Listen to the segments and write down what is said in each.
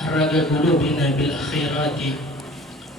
حرق قلوبنا بالخيرات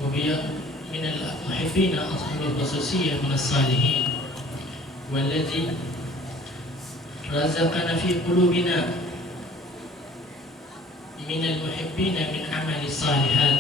وهي من المحبين أصحاب الخصوصية من الصالحين، والذي رزقنا في قلوبنا من المحبين من عمل الصالحات.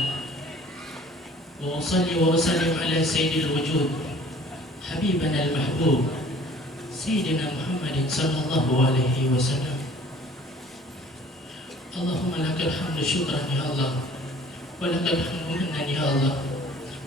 وأصلي وأسلم على سيد الوجود حبيبنا المحبوب سيدنا محمد صلى الله عليه وسلم. اللهم لك الحمد شكرا يا الله، ولك الحمد منا يا الله،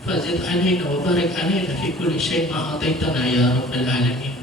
فزد علينا وبارك علينا في كل شيء ما أعطيتنا يا رب العالمين.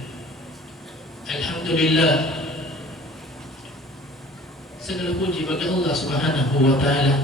الحمد لله, segala puji bagi Allah Subhanahu wa Ta'ala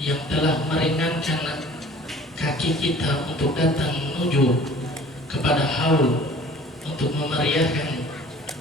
yang telah meringankan kaki kita untuk datang menuju kepada haul untuk memeriahkan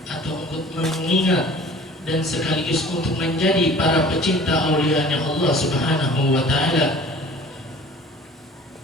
atau untuk mengingat dan sekaligus untuk menjadi para pecinta aulianya Allah Subhanahu wa Ta'ala,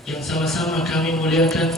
yang sama-sama kami muliakan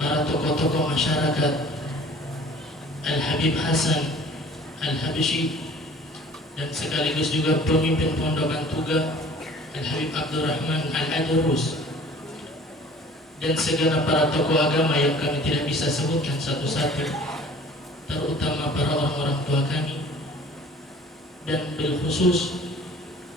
para tokoh-tokoh masyarakat, Al-Habib Hasan Al-Habsyi, dan sekaligus juga pemimpin Pondokan Tuga Al-Habib Abdurrahman Al-Adrus, dan segenap para tokoh agama yang kami tidak bisa sebutkan satu-satu, terutama para orang-orang tua kami, dan bilkhusus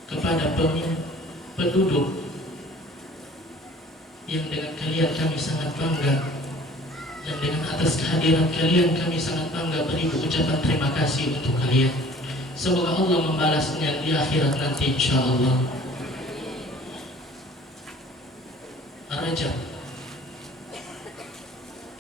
kepada penduduk yang dengan kalian kami sangat bangga, dan dengan atas kehadiran kalian kami sangat bangga beri ucapan terima kasih untuk kalian. Semoga Allah membalasnya di akhirat nanti insyaallah. Rajab,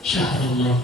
Syahrullah.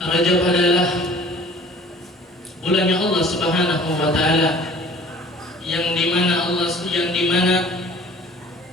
Rajab adalah bulannya Allah Subhanahu wa Ta'ala, yang dimana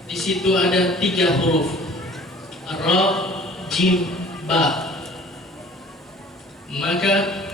di situ ada 3 huruf, Ra, Jim, Ba. Maka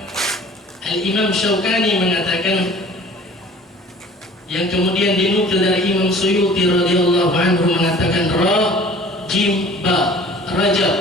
Al-Imam Syaukani mengatakan, yang kemudian dinukil dari Imam Suyuti radhiyallahu anhu mengatakan, Ra, Jim, Ba, Rajab.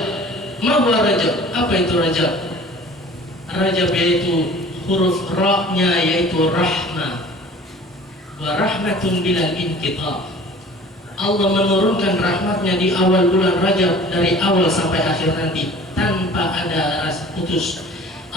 Ma huwa Rajab? Apa itu Rajab? Rajab yaitu huruf Ra-nya yaitu rahmah, wa rahmatun bilal inqita'. Allah menurunkan rahmatnya di awal bulan Rajab, dari awal sampai akhir nanti tanpa ada rasa putus.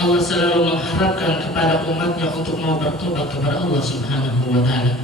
Allah selalu mengharapkan kepada umatnya untuk mau bertobat kepada Allah Subhanahu wa Ta'ala.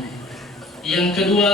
Yang kedua,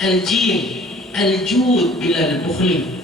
Al-Jim, Al-Jud bilal bukhli,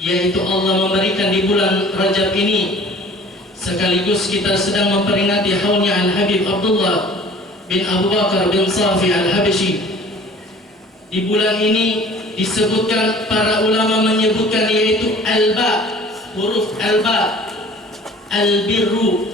yaitu Allah memberikan di bulan Rajab ini, sekaligus kita sedang memperingati haulnya Al-Habib Abdullah bin Abu Bakar bin Safi Al-Habsyi. Di bulan ini disebutkan, para ulama menyebutkan, yaitu Al-Ba, huruf Al-Ba, Al-Birru,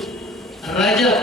Rajab.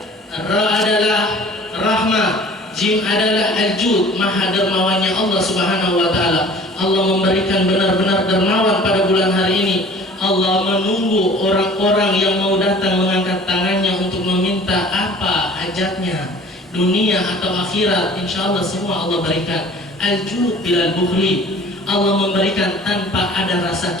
Ra adalah rahmah, Jim adalah Al-Jud, maha dermawannya Allah Subhanahu wa Ta'ala. Allah memberikan benar-benar dermawan pada bulan hari ini. Allah menunggu orang-orang yang mau datang mengangkat tangannya untuk meminta apa hajatnya, dunia atau akhirat, insyaallah semua Allah berikan. Al-Jud bilal bukhli, Allah memberikan tanpa ada rasa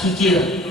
kikir.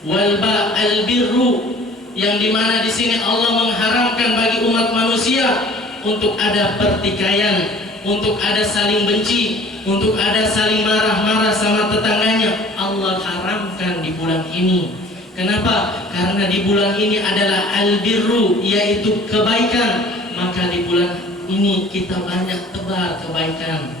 Wal-Ba, Al-Birru, yang dimana di sini Allah mengharamkan bagi umat manusia untuk ada pertikaian, untuk ada saling benci, untuk ada saling marah-marah sama tetangganya. Allah haramkan di bulan ini. Kenapa? Karena di bulan ini adalah Al-Birru, yaitu kebaikan. Maka di bulan ini kita banyak tebar kebaikan,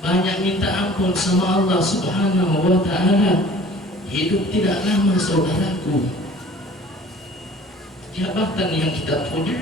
banyak minta ampun sama Allah Subhanahu wa Ta'ala. Hidup tidak lama saudaraku. Jabatan yang kita punya,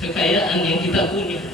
kekayaan yang kita punya,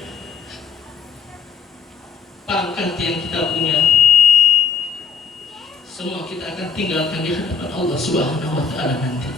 pangkat yang kita punya, semua kita akan tinggalkan di hadapan Allah Subhanahu wa Ta'ala nanti.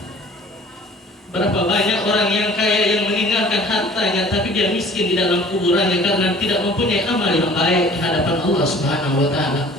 Berapa banyak orang yang kaya yang meninggalkan hartanya, tapi dia miskin di dalam kuburannya karena tidak mempunyai amal yang baik di hadapan Allah Subhanahu wa Ta'ala.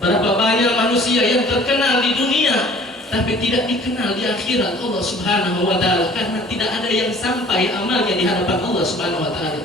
Berapa banyak manusia yang terkenal di dunia tapi tidak dikenal di akhirat Allah Subhanahu wa Ta'ala, karena tidak ada yang sampai amalnya di hadapan Allah Subhanahu wa Ta'ala.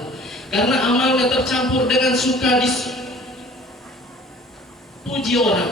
Karena amalnya tercampur dengan suka dipuji orang,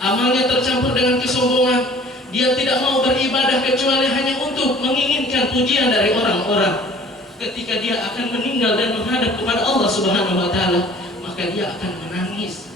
amalnya tercampur dengan kesombongan. Dia tidak mau beribadah kecuali hanya untuk menginginkan pujian dari orang-orang. ketika dia akan meninggal dan menghadap kepada Allah Subhanahu wa taala, maka dia akan menangis.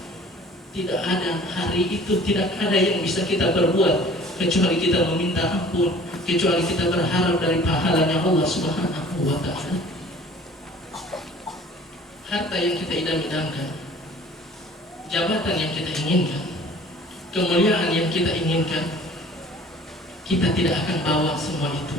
Tidak ada hari itu, tidak ada yang bisa kita perbuat kecuali kita meminta ampun, kecuali kita berharap dari pahalanya Allah Subhanahu wa taala. Harta yang kita idam-idamkan, jabatan yang kita inginkan, kemuliaan yang kita inginkan, kita tidak akan bawa semua itu.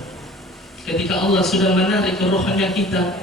Ketika Allah sudah menarik rohnya kita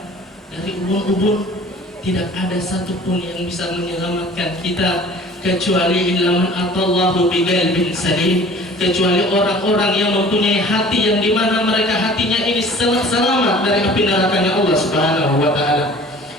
dari ubun-ubun, tidak ada satupun yang bisa menyelamatkan kita kecuali ilaman atallahu biqalbin salim, kecuali orang-orang yang mempunyai hati yang dimana mereka hatinya ini selamat dari api nerakanya Allah Subhanahu wa taala.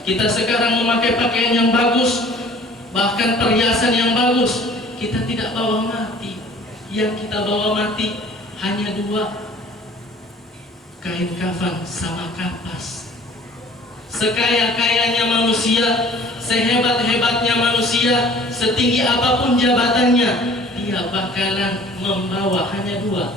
Kita sekarang memakai pakaian yang bagus, bahkan perhiasan yang bagus, kita tidak bawa mati. Yang kita bawa mati hanya dua, kain kafan sama kapas. Sekaya-kayanya manusia, sehebat-hebatnya manusia, setinggi apapun jabatannya, dia bakalan membawa hanya dua,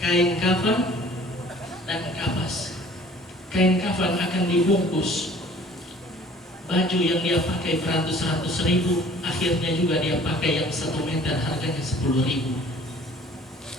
kain kafan dan kapas. Kain kafan akan dibungkus, baju yang dia pakai beratus-ratus ribu, akhirnya juga dia pakai yang 1 meter harganya 10.000.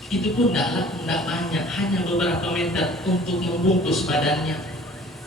Itu pun tidak banyak, hanya beberapa meter untuk membungkus badannya.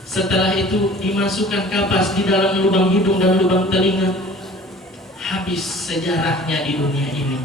Setelah itu dimasukkan kapas di dalam lubang hidung dan lubang telinga. Habis sejarahnya di dunia ini.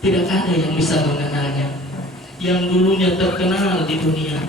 Tidak ada yang bisa mengenalnya. Yang dulunya terkenal di dunia,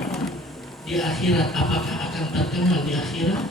di akhirat apakah akan terkenal di akhirat?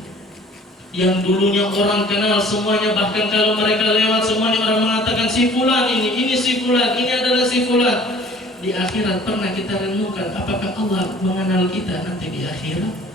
Yang dulunya orang kenal semuanya, bahkan kalau mereka lewat semuanya orang mengatakan si fulan ini si fulan, ini adalah si fulan. Di akhirat pernah kita renungkan apakah Allah mengenal kita nanti di akhirat?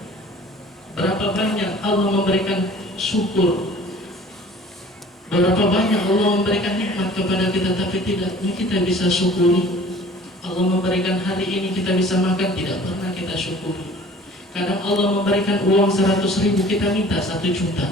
Berapa banyak Allah memberikan syukur, berapa banyak Allah memberikan nikmat kepada kita, tapi tidak kita bisa syukuri. Allah memberikan hari ini kita bisa makan, tidak pernah kita syukuri. Kadang Allah memberikan uang 100.000, kita minta 1 juta.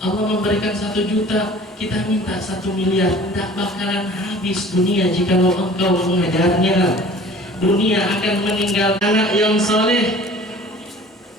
Allah memberikan 1 juta, kita minta 1 miliar. Tak bakalan habis dunia jika engkau mengejarnya. Dunia akan meninggalkan anak yang soleh,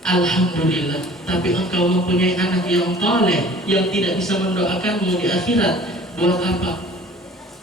alhamdulillah. Tapi engkau mempunyai anak yang soleh, yang tidak bisa mendoakanmu di akhirat, buat apa?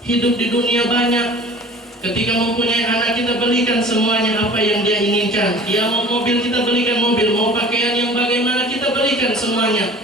Hidup di dunia banyak. Ketika mempunyai anak, kita belikan semuanya apa yang dia inginkan. Dia mau mobil, kita belikan mobil. Mau pakaian yang bagaimana, kita belikan semuanya.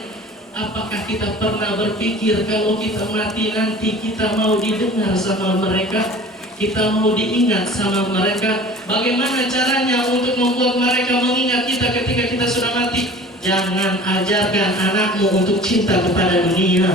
Apakah kita pernah berpikir kalau kita mati nanti kita mau didengar sama mereka, kita mau diingat sama mereka? Bagaimana caranya untuk membuat mereka mengingat kita ketika kita sudah mati? Jangan ajarkan anakmu untuk cinta kepada dunia.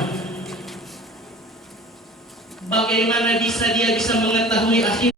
Bagaimana dia bisa mengetahui akhir?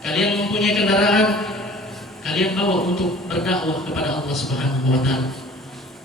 Kalian mempunyai kendaraan, kalian bawa untuk berdakwah kepada Allah Subhanahu wa taala.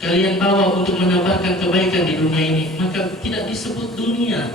Kalian bawa untuk menebarkan kebaikan di dunia ini, maka tidak disebut dunia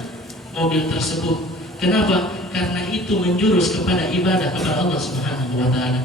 mobil tersebut. Kenapa? Karena itu menjurus kepada ibadah kepada Allah Subhanahu wa taala.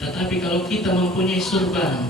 Tetapi kalau kita mempunyai surban,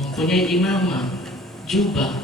mempunyai imamah, jubah,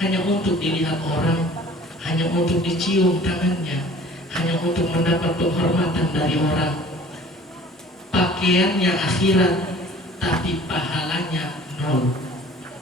hanya untuk dilihat orang, hanya untuk dicium tangannya, hanya untuk mendapat penghormatan dari orang, pakaiannya akhirat, tapi pahalanya nol.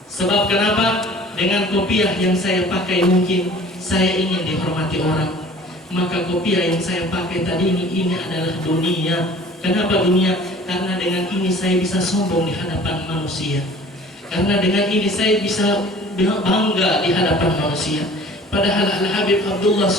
Sebab kenapa? Dengan kopiah yang saya pakai mungkin saya ingin dihormati orang, maka kopiah yang saya pakai tadi ini adalah dunia. Kenapa dunia? Karena dengan ini saya bisa sombong di hadapan manusia. Karena dengan ini saya bisa bangga di hadapan manusia. Padahal Al-Habib Abdullah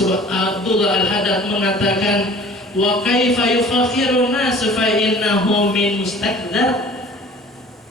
Al-Haddad mengatakan, wa kaifa yufakhiru nasu fa innahu min mustakdzar.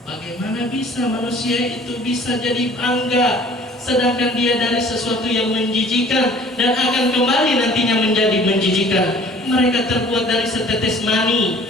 Bagaimana bisa manusia itu bisa jadi bangga sedangkan dia dari sesuatu yang menjijikan dan akan kembali nantinya menjadi menjijikan. Mereka terbuat dari setetes mani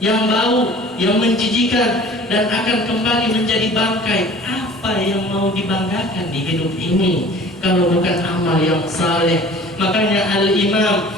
yang bau, yang menjijikan dan akan kembali menjadi bangkai. Apa yang mau dibanggakan di hidup ini kalau bukan amal yang saleh? Makanya Al-Imam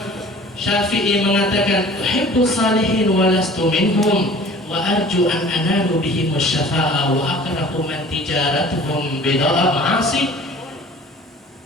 Syafi'i mengatakan, uhibbu salihin wa lastu minhum wa arju an analu bihim syafa'a wa akrahu man tijaratuhum bida'a ma'asi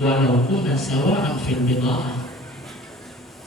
walau kunna sawa'an fil bida'ah.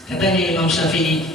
Katanya Imam Syafi'i,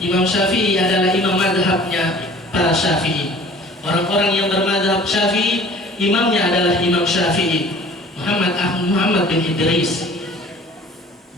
Imam Syafi'i adalah imam madhabnya para Syafi'i. Orang-orang yang bermadzhab Syafi'i, imamnya adalah Imam Syafi'i, Muhammad bin Idris.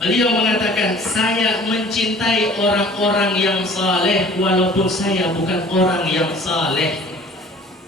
Beliau mengatakan, saya mencintai orang-orang yang saleh walaupun saya bukan orang yang saleh.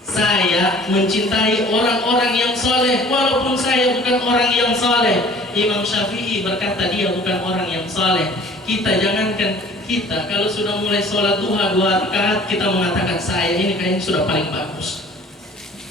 Saya mencintai orang-orang yang saleh walaupun saya bukan orang yang saleh. Imam Syafi'i berkata dia bukan orang yang saleh. Kita jangankan kita, kalau sudah mulai sholat duha 2 rakaat, kita mengatakan saya ini kayaknya sudah paling bagus.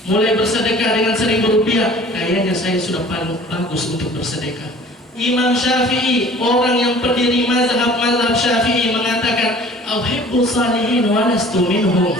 Mulai bersedekah dengan 1.000 rupiah, kayaknya saya sudah paling bagus untuk bersedekah. Imam Syafi'i, orang yang pendiri mazhab Syafi'i, mengatakan, "Auhibbu salihin wa lastu minhum."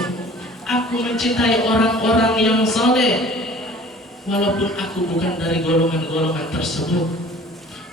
Aku mencintai orang-orang yang saleh walaupun aku bukan dari golongan-golongan tersebut.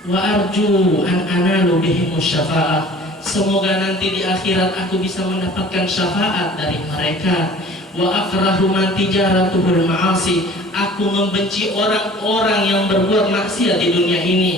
Wa arju an analu bihimus syafa'ah. Semoga nanti di akhirat aku bisa mendapatkan syafaat dari mereka. Wa akrahu man tijaratuhul ma'asi. Aku membenci orang-orang yang berbuat maksiat di dunia ini.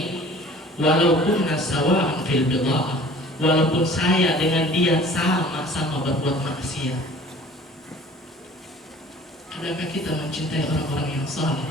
Walaupun nasawa'an fil bid'ah. Walaupun saya dengan dia sama-sama berbuat maksiat. Adakah kita mencintai orang-orang yang saleh?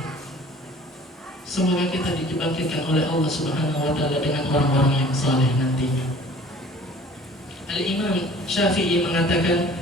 Semoga kita dibangkitkan oleh Allah Subhanahu wa taala dengan orang-orang yang saleh nantinya. Al-Imam Syafi'i mengatakan,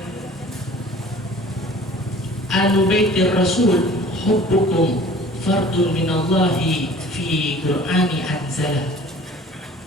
Ahlu baitir Rasul hubbukum fardun minallahi fi Qur'ani anzalah.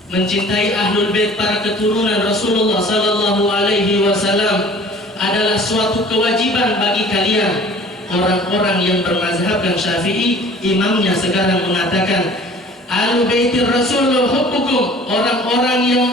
Mencintai ahlul bait, para keturunan Rasulullah sallallahu alaihi wasallam, adalah suatu kewajiban bagi kalian. Orang-orang yang bermazhabkan Syafi'i, imamnya sekarang mengatakan, Ahlu baitir Rasul hubbukum, orang-orang yang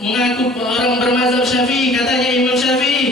mengaku orang bermazhab Syafi'i, katanya Imam Syafi'i,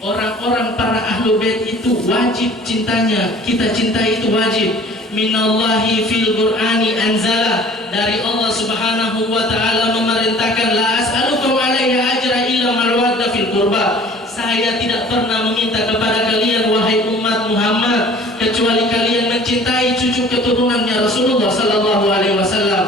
orang-orang para ahlu bait itu wajib cintanya, kita cintai itu wajib. Minallahi fil Qur'ani anzala, dari Allah Subhanahu wa taala memerintahkan, la as'alukum alaihi ajra illa mawaddah fil qurba. Saya tidak pernah meminta kepada kalian wahai umat Muhammad kecuali kalian mencintai cucu keturunannya Rasulullah sallallahu alaihi wasallam.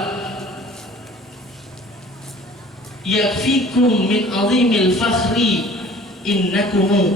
Yakfikum min azimil fakhri innakum,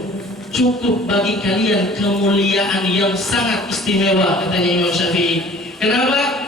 cukup bagi kalian kemuliaan yang sangat istimewa, katanya Imam Syafi'i. Kenapa?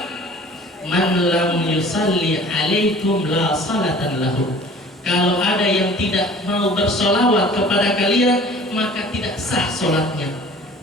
Man lam yusalli alaikum la salatan lahu. Kalau ada yang tidak mau bersolawat kepada kalian, maka tidak sah solatnya.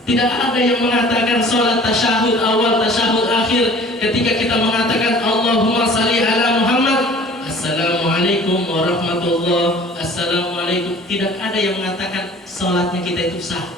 Tidak ada yang mengatakan solat tasyahud awal, tasyahud akhir, ketika kita mengatakan Allahumma salli ala Muhammad, Assalamualaikum warahmatullah, Assalamualaikum. Tidak ada yang mengatakan solatnya kita itu sah.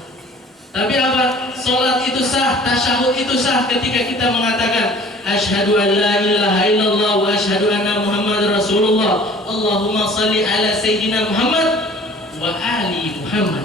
Tapi apa? Solat itu sah, tasyahud itu sah ketika kita mengatakan Asyhadu an la ilaha illallah wa asyhadu anna Muhammad Rasulullah. Allahumma salli ala Sayyidina Muhammad wa ali Muhammad.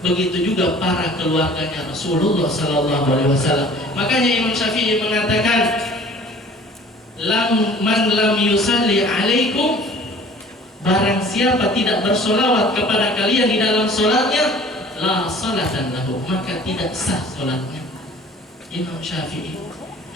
Begitu juga para keluarganya Rasulullah sallallahu alaihi wasallam. Makanya Imam Syafi'i mengatakan, man lam yusalli alaikum, barang siapa tidak bersolawat kepada kalian di dalam solatnya, la salatan lahu, maka tidak sah solatnya. Imam Syafi'i.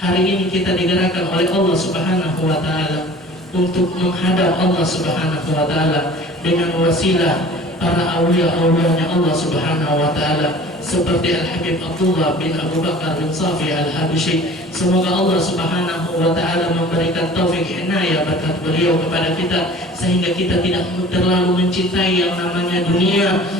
Hari ini kita digerakkan oleh Allah Subhanahu wa taala untuk menghadap Allah Subhanahu wa taala dengan wasilah para aulia-aulianya Allah Subhanahu wa taala seperti Al-Habib Abdullah bin Abu Bakar bin Safi Al-Habsyi. Semoga Allah Subhanahu wa taala memberikan taufik inayah berkat beliau kepada kita, sehingga kita tidak terlalu mencintai yang namanya dunia,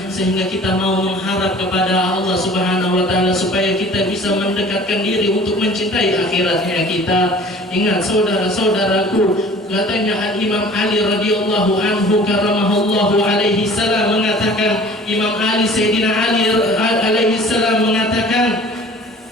sehingga kita mau mengharap kepada Allah Subhanahu wa taala supaya kita bisa mendekatkan diri untuk mencintai akhiratnya kita. Ingat saudara-saudaraku, katanya Al-Imam Ali radhiyallahu anhu karamahullahu alaihi salam mengatakan, Imam Ali, Sayyidina Ali alaihi salam mengatakan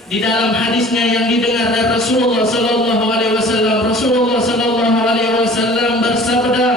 di dalam hadisnya yang didengar dari Rasulullah sallallahu alaihi wasallam, Rasulullah sallallahu alaihi wasallam bersabda,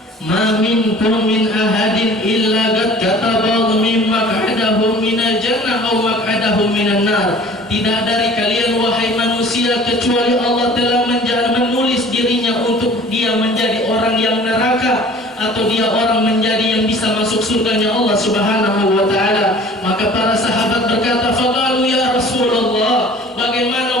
"Ma minkum min ahadin illa qad kataballahu min maq'adahu minal jannah aw maq'adahu minan nar." Tidak dari kalian wahai manusia kecuali Allah telah menulis dirinya untuk dia menjadi orang yang neraka atau dia orang menjadi yang bisa masuk surganya Allah Subhanahu wa taala. Maka para sahabat berkata, "Faqalu ya Rasulullah, bagaimana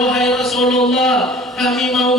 wahai Rasulullah? Kami mau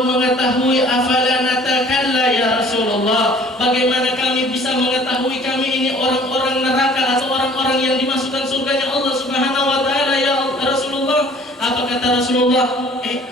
mengetahui, afala natakalla ya Rasulullah. Bagaimana kami bisa mengetahui kami ini orang-orang neraka atau orang-orang yang dimasukkan surga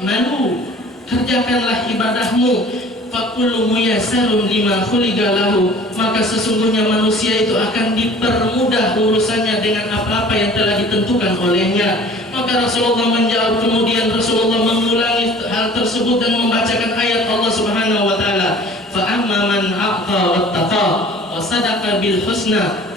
i'malu, kerjakanlah ibadahmu. Fakullu muyassarun lima khuliqa lahu, maka sesungguhnya manusia itu akan dipermudah urusannya dengan apa-apa yang telah ditentukan olehnya. Maka Rasulullah menjawab, kemudian Rasulullah mengulangi hal tersebut dan membacakan ayat Allah Subhanahu wa taala, fa amma man a'ta wattaqa wa sadaqa bil husna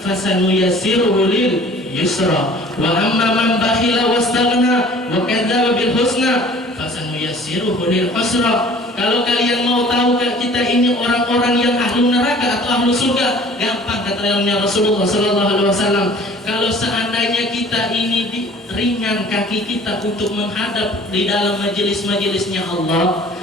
fasanuyassiruhu lil yusra wa amma man bakhila wastaghna wa kadzdzaba bil husna fasanuyassiruhu lil usra. Kalau kalian mau tahu kita ini orang-orang yang ahlu neraka atau ahlu surga, gampang katanya Rasulullah sallallahu alaihi wasallam. Kalau seandainya kita ini ringan kaki kita untuk menghadap di dalam majelis-majelisnya Allah,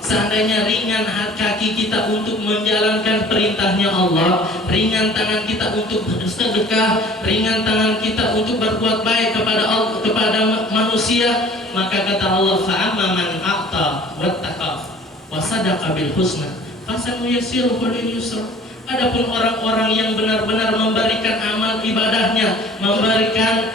seandainya ringan kaki kita untuk menjalankan perintahnya Allah, ringan tangan kita untuk bersedekah, ringan tangan kita untuk berbuat baik kepada manusia, maka kata Allah, fa'amma man a'ta wattaqa wa sadaqa bil husna fasanuyassiruhu lil yusra. Adapun orang-orang yang benar-benar memberikan amal ibadahnya, memberikan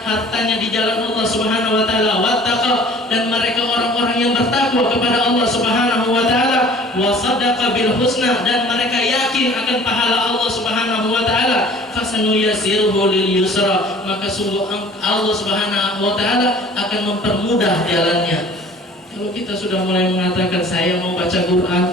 hartanya di jalan Allah Subhanahu wa taala, wattaqa, dan mereka orang-orang yang bertakwa kepada Allah Subhanahu wa taala, wa sadaqa bil husna, dan mereka yakin akan pahala Allah Subhanahu wa taala, fasanuyassiruhu lil yusra, maka sungguh Allah Subhanahu wa taala akan mempermudah jalannya. Kalau kita sudah mulai mengatakan saya mau baca Quran,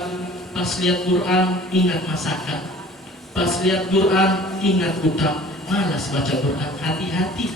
pas lihat Quran ingat masakan, pas lihat Quran ingat utang, malas baca Quran. Hati-hati.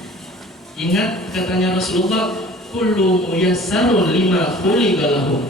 Ingat katanya Rasulullah, kullu muyassarun lima khuliqa lahu.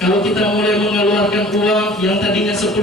Kalau kita mulai mengeluarkan uang yang tadinya 10.000,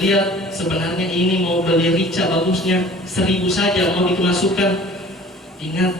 lihat sebenarnya ini mau beli rica bagusnya 1.000 saja mau dimasukkan. Ingat,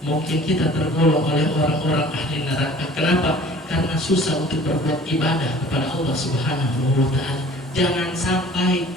mungkin kita tergolong oleh orang-orang ahli neraka. Kenapa? Karena susah untuk berbuat ibadah kepada Allah Subhanahu wa taala. Jangan sampai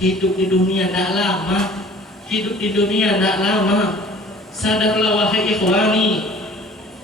hidup di dunia tidak lama. Hidup di dunia tidak lama. Sadarlah wahai ikhwani,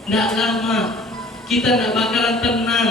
tidak lama. Kita tidak bakalan tenang.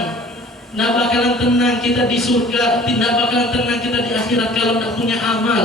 Tidak bakalan tenang kita di surga, tidak bakalan tenang kita di akhirat kalau tidak punya amal.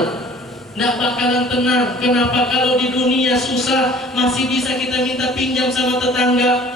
Tidak bakalan tenang. Kenapa? Kalau di dunia susah masih bisa kita minta pinjam sama tetangga.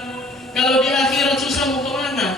Kalau di akhirat susah mau kemana?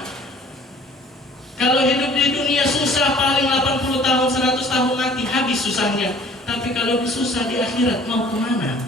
Kalau hidup di dunia susah paling 80 tahun 100 tahun mati habis susahnya. Tapi kalau susah di akhirat mau kemana?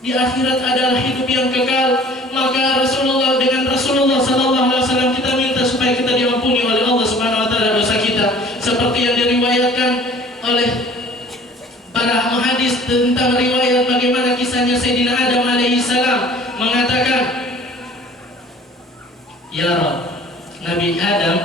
Di akhirat adalah hidup yang kekal. Maka dengan Rasulullah sallallahu alaihi wasallam kita minta supaya kita diampuni oleh Allah Subhanahu wa taala dosa kita, seperti yang diriwayatkan oleh para muhadis tentang riwayat bagaimana kisahnya Sayyidina Adam alaihi salam mengatakan, ya Rabb, Nabi Adam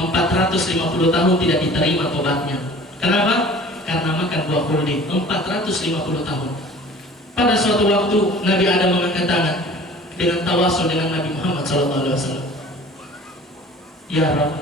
450 tahun tidak diterima tobatnya. Kenapa? Karena makan buah kuldi 450 tahun. Pada suatu waktu Nabi Adam mengangkat tangan dengan tawasul dengan Nabi Muhammad SAW. Ya Rabb,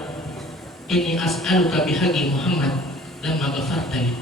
ini as'aluka bihaqi Muhammad lamma ghafartali.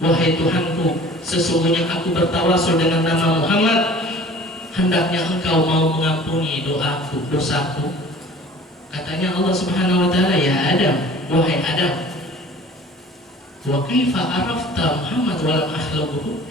Wahai Tuhanku, sesungguhnya aku bertawasul dengan nama Muhammad, hendaknya Engkau mau mengampuni dosaku. Katanya Allah Subhanahu wa taala, ya Adam, wahai Adam, wa kaifa arafta Muhammad wa lam akhluquhu?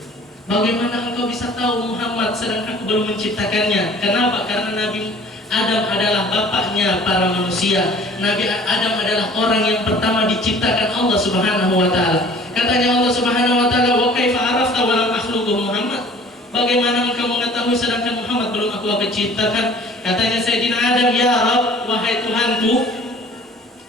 Bagaimana engkau bisa tahu Muhammad sedang aku belum menciptakannya? Kenapa? Karena Nabi Adam adalah bapaknya para manusia. Nabi Adam adalah orang yang pertama diciptakan Allah Subhanahu wa taala. Katanya Allah Subhanahu wa taala, wa kaifa arafta wa lam akhluquhu Muhammad? Bagaimana engkau mengetahui sedangkan Muhammad belum aku ciptakan? Katanya Sayyidina Adam, ya Rabb, wahai Tuhanku,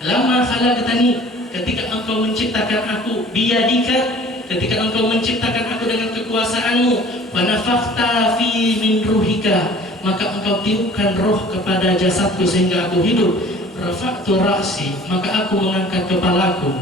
lamma khalaqtani, ketika engkau menciptakan aku, biyadika, ketika engkau menciptakan aku dengan kekuasaanmu, wa nafakhta fi min ruhika, maka engkau tiupkan roh kepada jasadku sehingga aku hidup. Rafa'tu ra'si, maka aku mengangkat kepalaku.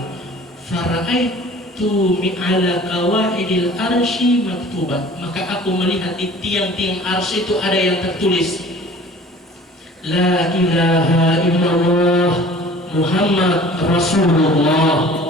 Fara'aitu mi'ala qawaidil arsy maktuban, maka aku melihat di tiang-tiang arsy itu ada yang tertulis, La ilaha illallah Muhammad Rasulullah.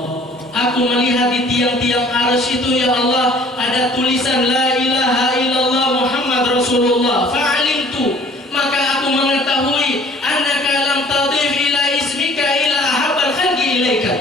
Aku melihat di tiang-tiang arsy itu, ya Allah, ada tulisan La ilaha illallah Muhammad Rasulullah. Fa'alimtu, maka aku mengetahui, annaka lam tadif ila ismika ila ahabal khalqi ilaika.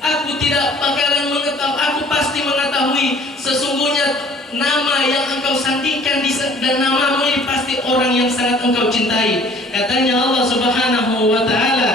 Aku tidak bakalan mengetahui, aku pasti mengetahui sesungguhnya nama yang engkau sandingkan dan namamu ini pasti orang yang sangat engkau cintai. Katanya Allah Subhanahu wa taala,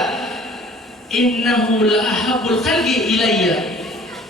innahu la ahabbul khalqi ilayya.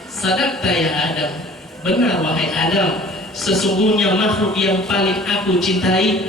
Sadaqta ya Adam. Benar wahai Adam, sesungguhnya makhluk yang paling aku cintai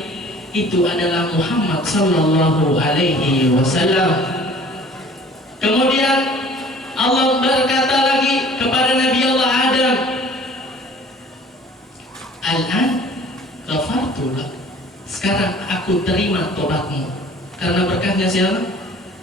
itu adalah Muhammad sallallahu alaihi wasallam. Kemudian Allah berkata lagi kepada Nabi Allah Adam, Al-an ghafartu lak. Sekarang aku terima tobatmu. Karena berkahnya siapa?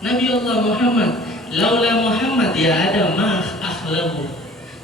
Nabi Allah Muhammad. Laula Muhammad ya Adam ma akhlamu.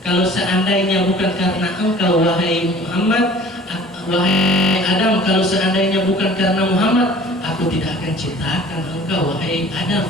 Kalau seandainya bukan karena engkau wahai Muhammad, wahai Adam, kalau seandainya bukan karena Muhammad, aku tidak akan ciptakan engkau wahai Adam.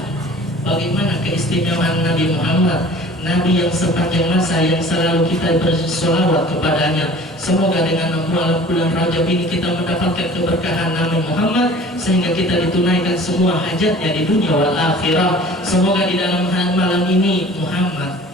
Bagaimana keistimewaan Nabi Muhammad, Nabi yang sepanjang masa yang selalu kita bersolawat kepadanya. Semoga dengan malam bulan Rajab ini kita mendapatkan keberkahan Nabi Muhammad sehingga kita ditunaikan semua hajatnya di dunia wal akhirah. Semoga di dalam malam ini Muhammad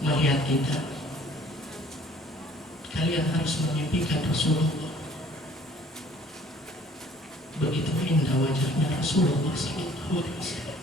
melihat kita. Kalian harus memimpikan Rasulullah. Begitu indah wajahnya Rasulullah sallallahu alaihi wasallam.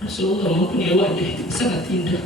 Rasulullah mempunyai wajah yang sangat indah.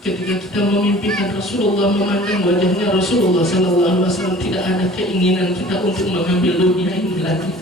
Ketika kita memimpikan Rasulullah, memandang wajahnya Rasulullah sallallahu alaihi wasallam, tidak ada keinginan kita untuk mengambil dunia ini lagi.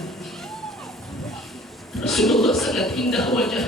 Rasulullah sangat indah wajah,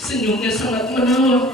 senyumnya sangat menawan.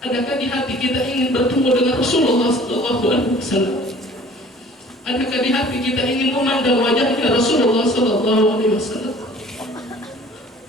Adakah di hati kita ingin bertemu dengan Rasulullah sallallahu alaihi wasallam? Adakah di hati kita ingin memandang wajahnya Rasulullah sallallahu alaihi wasallam?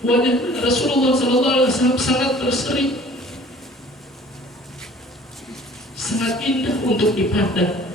Wajah Rasulullah sallallahu alaihi wasallam sangat berseri, sangat indah untuk dipandang.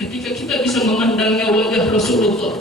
Ketika kita bisa memandangnya wajah Rasulullah,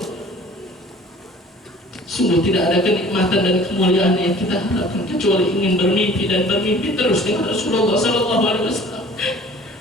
sungguh tidak ada kenikmatan dan kemuliaan yang kita harapkan kecuali ingin bermimpi dan bermimpi terus dengan Rasulullah sallallahu alaihi wasallam.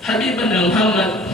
Habibana Muhammad,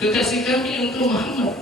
kekasih kami engkau Muhammad,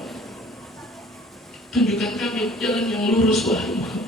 tunjukkan kami jalan yang lurus wahai Muhammad.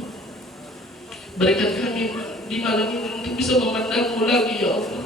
Berikan kami di malam ini untuk bisa memandangmu lagi ya Allah,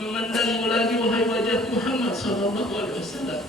memandangmu lagi wahai wajah Muhammad sallallahu alaihi wasallam.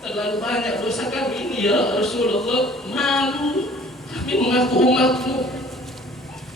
Terlalu banyak dosa kami ini ya Rasulullah, malu kami mengaku umatmu.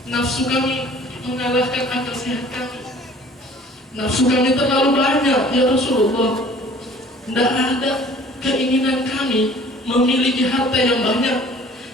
Nafsu kami mengalahkan akal sehat kami. Nafsu kami terlalu banyak ya Rasulullah. Tidak ada keinginan kami memiliki harta yang banyak,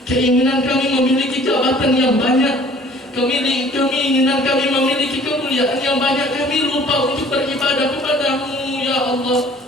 keinginan kami memiliki jabatan yang banyak, keinginan kami memiliki kemuliaan yang banyak. Kami lupa untuk beribadah kepadamu ya Allah.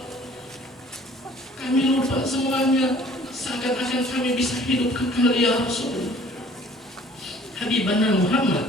Kami lupa semuanya, seakan-akan kami bisa hidup kekal ya Rasulullah. Habibana Muhammad,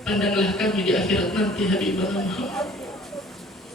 pandanglah kami di akhirat nanti. Habibana Muhammad,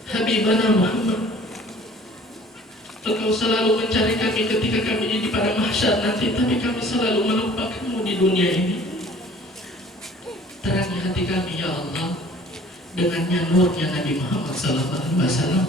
Habibana Muhammad, Engkau selalu mencari kami ketika kami di pada mahsyar nanti, tapi kami selalu melupakanmu di dunia ini. Terangi hati kami ya Allah dengannya nurnya Nabi Muhammad sallallahu alaihi wasallam.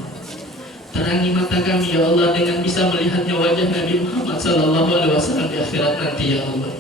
Terangi mata kami ya Allah dengan bisa melihatnya wajah Nabi Muhammad sallallahu alaihi wasallam di akhirat nanti ya Allah.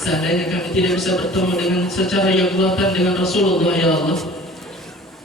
Seandainya kami tidak bisa bertemu dengan secara yaqzatan dengan Rasulullah ya Allah,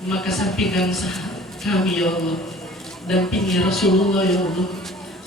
maka sampingkan kami ya Allah, dampingi Rasulullah ya Allah.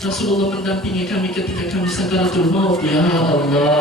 Rasulullah mendampingi kami ketika kami sakaratul maut ya Allah.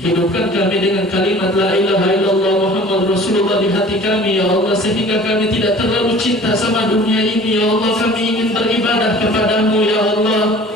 Hidupkan kami dengan kalimat la ilaha illallah Muhammad Rasulullah di hati kami ya Allah, sehingga kami tidak terlalu cinta sama dunia ini ya Allah. Kami ingin beribadah kepadamu ya Allah.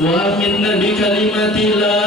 Wa aminna bi kalimati la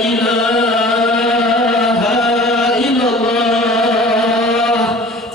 ilaha illallah.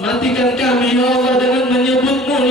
Matikan kami ya Allah dengan menyebutmu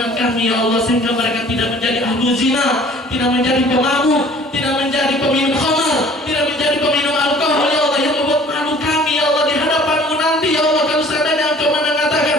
keturunan kami ya Allah, sehingga mereka tidak menjadi ahlu zina, tidak menjadi pemabuk, tidak menjadi peminum khamar, tidak menjadi peminum alkohol ya Allah, yang membuat malu kami ya Allah di hadapanmu nanti ya Allah. Kalau seandainya engkau mengatakan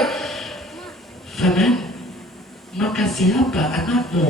faman, maka siapa anakmu?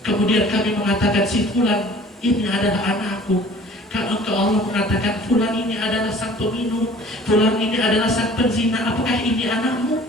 Kemudian kami mengatakan si fulan ini adalah anakku. Kalau engkau Allah mengatakan fulan ini adalah sang peminum, fulan ini adalah sang penzina, apakah ini anakmu?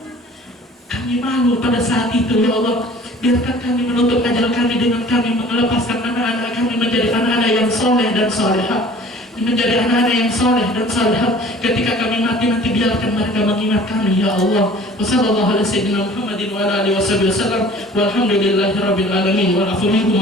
Kami malu pada saat itu ya Allah. Biarkan kami menutup ajal kami dengan kami melepaskan anak-anak kami menjadi anak-anak yang soleh dan solehah, menjadi anak-anak yang soleh dan solehah. Ketika kami mati nanti biarkan mereka mengingat kami ya Allah. Wassallallahu ala sayyidina Muhammadin wa ala alihi wasallam. Walhamdulillahirabbil alamin. Wa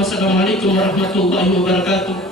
assalamualaikum warahmatullahi wabarakatuh.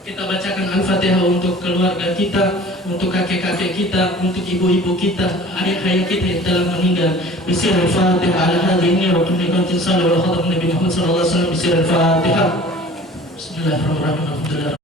Kita bacakan Al-Fatihah untuk keluarga kita, untuk kakek-kakek kita, untuk ibu-ibu kita, ayah-ayah kita yang telah meninggal. Bismillahirrahmanirrahim. Ala hadhihi wa kulli qantin sallallahu alaihi wa sallam Nabi Muhammad sallallahu alaihi wasallam. Bismillahirrahmanirrahim. Alhamdulillah.